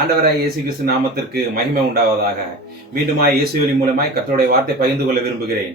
ஆண்டவராய் இயேசு கிறிஸ்து நாமத்திற்கு மகிமை உண்டாவதாக. மீண்டுமாய் இயேசுவின் மூலமாய் கர்த்தருடைய வார்த்தை பகிர்ந்து கொள்ள விரும்புகிறேன்.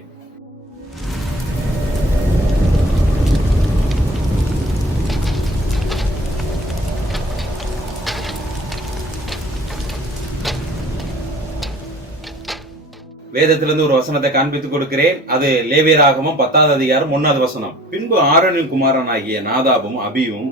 வேதத்திலிருந்து ஒரு வசனத்தை காண்பித்துக் கொடுக்கிறேன். அது லேவியராகமம் 10வது அதிகாரம் 1வது வசனம். பின்பு ஆரோனின் குமாரனாகிய நாதாபும் அபியும்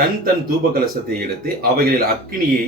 தன் தன் தூப கலசத்தை எடுத்து அவைகளில் அக்கினியை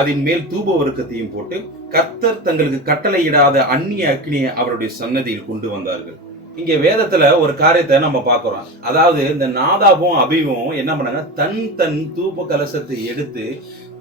அதன் மேல் தூப வர்க்கத்தையும் போட்டு கர்த்தர் தங்களுக்கு கட்டளையிடாத அந்நிய அக்கினியை அவருடைய சன்னதியில் கொண்டு வந்தார்கள். இங்க வேதத்துல ஒரு காரியத்தை நம்ம பாக்குறோம். அதாவது இந்த நாதாபும் அபியும் என்ன பண்ணாங்க, தன் தன் தூப கலசத்தை எடுத்து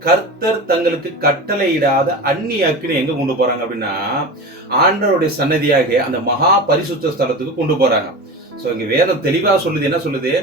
கர்த்தர் தங்களுக்கு கட்டளையிடாத அந்நிய அக்கினி எங்க கொண்டு போறாங்க அப்படின்னா, ஆண்டவருடைய சன்னதியாக அந்த மகா பரிசுத்த ஸ்தலத்துக்கு கொண்டு போறாங்க. சோ இங்க வேதம் தெளிவா சொல்லுது, என்ன சொல்லுது,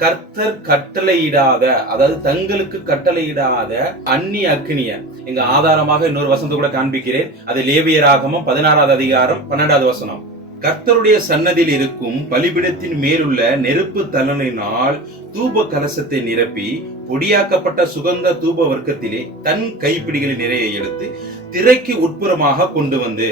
கர்த்தர் கட்டளையிடாத, அதாவது தங்களுக்கு கட்டளையிடாத அந்நிய அக்கினிய இங்க ஆதாரமாக இன்னொரு வசனத்தை கூட காண்பிக்கிறேன். அது லேவியராகமம் 16வது அதிகாரம் 12வது வசனம். கர்த்தருடைய சன்னதியில் இருக்கும் பலிபீடத்தின் மேலுள்ள நெருப்பு தலனினால் தூப கலசத்தை நிரப்பி பொடியாக்கப்பட்ட சுகந்த தூப வர்க்கத்திலே தன் கைப்பிடிகளை நிறைய எடுத்து திரைக்கு உட்புறமாக கொண்டு வந்து,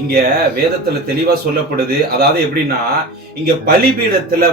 இங்க வேதத்துல தெளிவா சொல்லப்படுது. அதாவது எப்படின்னா, இங்க பலிபீடத்துல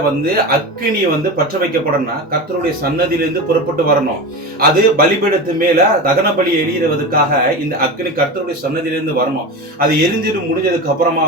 அக்கினி பற்ற வைக்கப்படணும்னா கர்த்தருடைய சன்னதியிலிருந்து புறப்பட்டு வரணும். அது பலிபீடத்து மேல தகன பலி எரியுறதுக்காக இந்த அக்கினி கர்த்தருடைய சன்னதியிலிருந்து வரணும். அது எரிஞ்சிட்டு முடிஞ்சதுக்கு அப்புறமா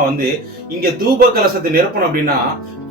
இங்க தூப கலசத்தை நிரப்பணும். அப்படின்னா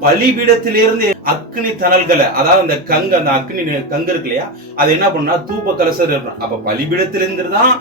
பலிபீடத்திலிருந்து அக்னி தணல்களை, அதாவது அந்த கங்கு, அந்த அக்னி கங்கு இருக்கு இல்லையா, அது என்ன பண்ணா தூப கலசம் நிரப்பணும். அப்ப பலிபீடத்திலிருந்து தான்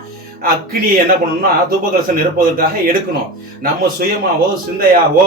அக்னியை என்ன பண்ணணும்னா தூப கலசம் நிரப்புவதற்காக எடுக்கணும். நம்ம சுயமாவோ சிந்தையாவோ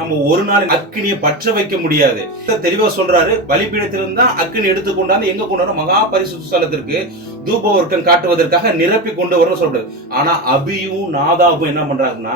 நம்ம ஒரு நாள் அக்னியை பற்ற வைக்க முடியாது. தெளிவா சொல்றாரு, பலிபீடத்திலிருந்து தான் அக்னி எடுத்து கொண்டாந்து எங்க கொண்டு வர, மகா பரிசுத்த ஸ்தலத்திற்கு தூப வர்க்கம் காட்டுவதற்காக நிரப்பி கொண்டு வரணும் சொல்றது. ஆனா அபியும் நாதாபும் என்ன பண்றாங்கன்னா,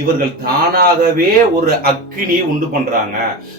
இவர்கள் தானாகவே ஒரு அக்னியை உண்டு பண்றாங்க.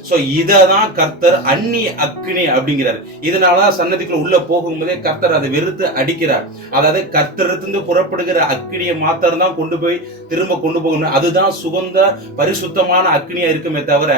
சோ இததான் கர்த்தர் அந்நிய அக்னி அப்படிங்கிறார். இதனாலதான் சன்னதிக்குள்ள உள்ள போகும்போதே கர்த்தர் அதை வெறுத்து அடிக்கிறார். அதாவது கர்த்தரிலிருந்து புறப்படுகிற அக்னியை மாத்திரம் தான் கொண்டு போய் திரும்ப கொண்டு போகணும். அதுதான் சுகந்த பரிசுத்தமான அக்னியா இருக்குமே தவிர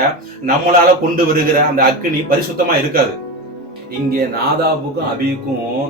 நம்மளால கொண்டு வருகிற அந்த அக்னி பரிசுத்தமா இருக்காது. இங்க நாதாபுக்கும் அபியுக்கும்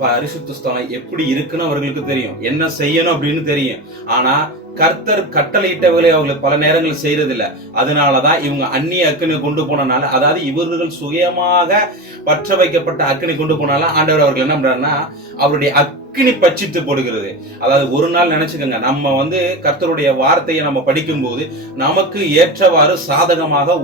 பரிசுத்த ஸ்தலம் எப்படி இருக்குன்னு அவர்களுக்கு தெரியும், என்ன செய்யணும் அப்படின்னு தெரியும். ஆனா கர்த்தர் கட்டளையிட்டவர்களை அவங்களுக்கு பல நேரங்கள் செய்யறது இல்ல. அதனாலதான் இவங்க அந்நிய அக்கினி கொண்டு போனனால, அதாவது இவர்கள் சுயமாக பற்ற வைக்கப்பட்ட அக்கினி கொண்டு போனால ஆண்டவர் அவர்கள் என்ன பண்றாருன்னா அவருடைய அக்கினி பட்சித்து போடுகிறது. அதாவது ஒரு நாள் நினைச்சுக்கோங்க, நம்ம கர்த்தருடைய வார்த்தையை நம்ம படிக்கும் போது நமக்கு ஏற்றவாறு சாதகமாக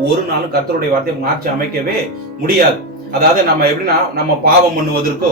ஒரு நாளும் கர்த்தருடைய வார்த்தையை மாற்றி அமைக்கவே முடியாது. அதாவது நம்ம எப்படின்னா, நம்ம பாவம் பண்ணுவதற்கோ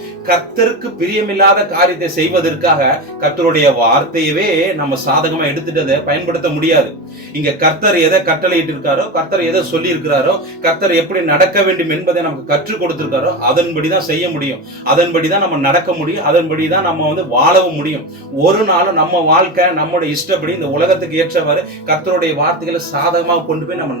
கர்த்தருக்கு பிரியமில்லாத காரியத்தை செய்வதற்காக கர்த்தருடைய வார்த்தையவே நம்ம சாதகமா எடுத்துட்டு அதை பயன்படுத்த முடியாது. இங்க கர்த்தர் எதை கட்டளையிட்டு இருக்காரோ, கர்த்தர் எதை சொல்லி இருக்கிறாரோ, கர்த்தர் எப்படி நடக்க வேண்டும் என்பதை நமக்கு கற்றுக் கொடுத்திருக்காரோ அதன்படிதான் செய்ய முடியும், அதன்படிதான் நம்ம நடக்க முடியும், அதன்படிதான் நம்ம வாழவும் முடியும். ஒரு நாளும் நம்ம வாழ்க்கை நம்முடைய இஷ்டப்படி இந்த உலகத்துக்கு ஏற்றவாறு கர்த்தருடைய வார்த்தைகளை சாதகமாக கொண்டு போய் நம்ம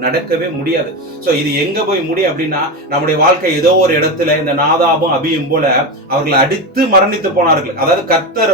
நடக்கவே முடியாது. சோ இது எங்க போய் முடியும் அப்படின்னா, நம்முடைய வாழ்க்கை ஏதோ ஒரு இடத்துல இந்த நாதாபும் அபியும் போல அவர்களை அடித்து மரணித்து போனார்கள். அதாவது கர்த்தர்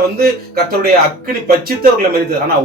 கர்த்தருடைய அக்கினி பட்சித்தவர்களை மறித்தது. ஆனா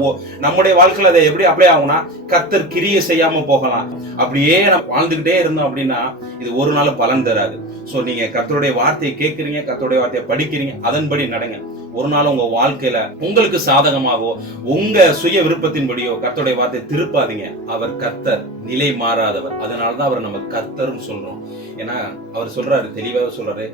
நம்முடைய வாழ்க்கையில அதை எப்படி அப்ளை ஆகும்னா, கர்த்தர் கிரியை செய்யாம போகலாம். அப்படியே நம்ம வாழ்ந்துகிட்டே இருந்தோம் அப்படின்னா இது ஒரு நாள் பலன் தராது. சோ நீங்க கர்த்தருடைய வார்த்தையை கேட்கிறீங்க, கர்த்தருடைய வார்த்தையை படிக்கிறீங்க, அதன்படி நடங்க. ஒரு நாள் உங்க வாழ்க்கையில உங்களுக்கு சாதகமாகவோ உங்க சுய விருப்பத்தின்படியோ கர்த்தருடைய வார்த்தையை திருப்பாதீங்க. அவர் கர்த்தர், நிலை மாறாதவர். அதனாலதான் அவர் நம்ம கர்த்தர்னு சொல்றோம். ஏன்னா அவர் சொல்றாரு, தெளிவாக சொல்றாரு,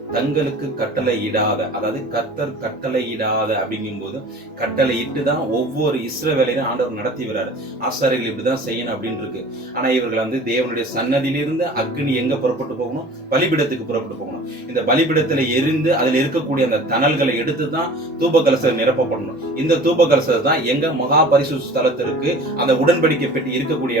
தங்களுக்கு கட்டளை இடாத, அதாவது கர்த்தர் கட்டளை இடாத அப்படிங்கும் போது கட்டளை இட்டுதான் ஒவ்வொரு இஸ்ரவேலையும் ஆண்டவர் நடத்தி வர்றாரு. ஆசாரியர்கள் இப்படிதான் செய்யணும் அப்படின்னு இருக்கு. ஆனா இவர்கள் தேவனுடைய சன்னதியிலிருந்து அக்னி எங்க புறப்பட்டு போகணும், பலிபீடத்துக்கு புறப்பட்டு போகணும். இந்த பலிபீடத்துல எரிந்து அதுல இருக்கக்கூடிய அந்த தணல்களை எடுத்துதான் தூப கலசம் நிரப்பப்படணும். இந்த தூப கலசத்தை தான் எங்க மகா பரிசுத்த ஸ்தலத்திற்கு அந்த உடன்படிக்கை பெட்டி இருக்கக்கூடிய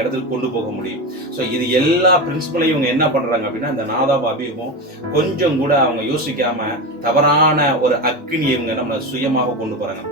இடத்துக்கு கொண்டு போக முடியும். சோ இது எல்லா பிரின்சிபலையும் இவங்க என்ன பண்றாங்க அப்படின்னா, இந்த நாதாபு அபியும் கொஞ்சம் கூட அவங்க யோசிக்காம தவறான ஒரு அக்னியை இவங்க நம்ம சுயமாக கொண்டு போறாங்க.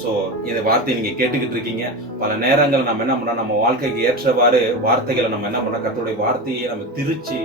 சோ இந்த வார்த்தையை நீங்க கேட்டுக்கிட்டு இருக்கீங்க. பல நேரங்கள் நம்ம என்ன பண்ணா, நம்ம வாழ்க்கைக்கு ஏற்றவாறு வார்த்தைகளை நம்ம என்ன பண்ணா, கர்த்தருடைய வார்த்தையை நம்ம திருச்சி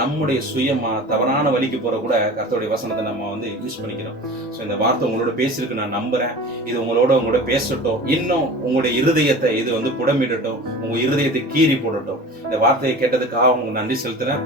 நம்முடைய சுயமா தவறான வழிக்கு போற கூட கர்த்தருடைய வசனத்தை நம்ம யூஸ் பண்ணிக்கிறோம். சோ இந்த வார்த்தை உங்களோட பேசிருக்கு நான் நம்புறேன். இது உங்களோட பேசட்டும், இன்னும் உங்களுடைய இருதயத்தை இது புடமிடட்டும், உங்க இருதயத்தை கீறி போடட்டும். இந்த வார்த்தையை கேட்டதுக்காக உங்களுக்கு நன்றி செலுத்துறேன்.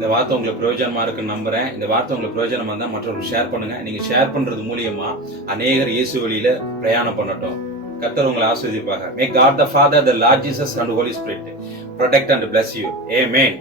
இந்த வார்த்தை உங்களுக்கு பிரயோஜனமா இருக்குன்னு நம்புறேன். இந்த வார்த்தை உங்களுக்கு பிரயோஜனமா இருந்தா மற்றவங்களுக்கு ஷேர் பண்ணுங்க. நீங்க ஷேர் பண்றது மூலியமா அநேகர் இயேசு வழியில பிரயாணம் பண்ணட்டும். கர்த்தர் உங்களை ஆசீர்வதிப்பாக. May God the Father, the Lord Jesus and the Holy Spirit protect and bless you. Amen.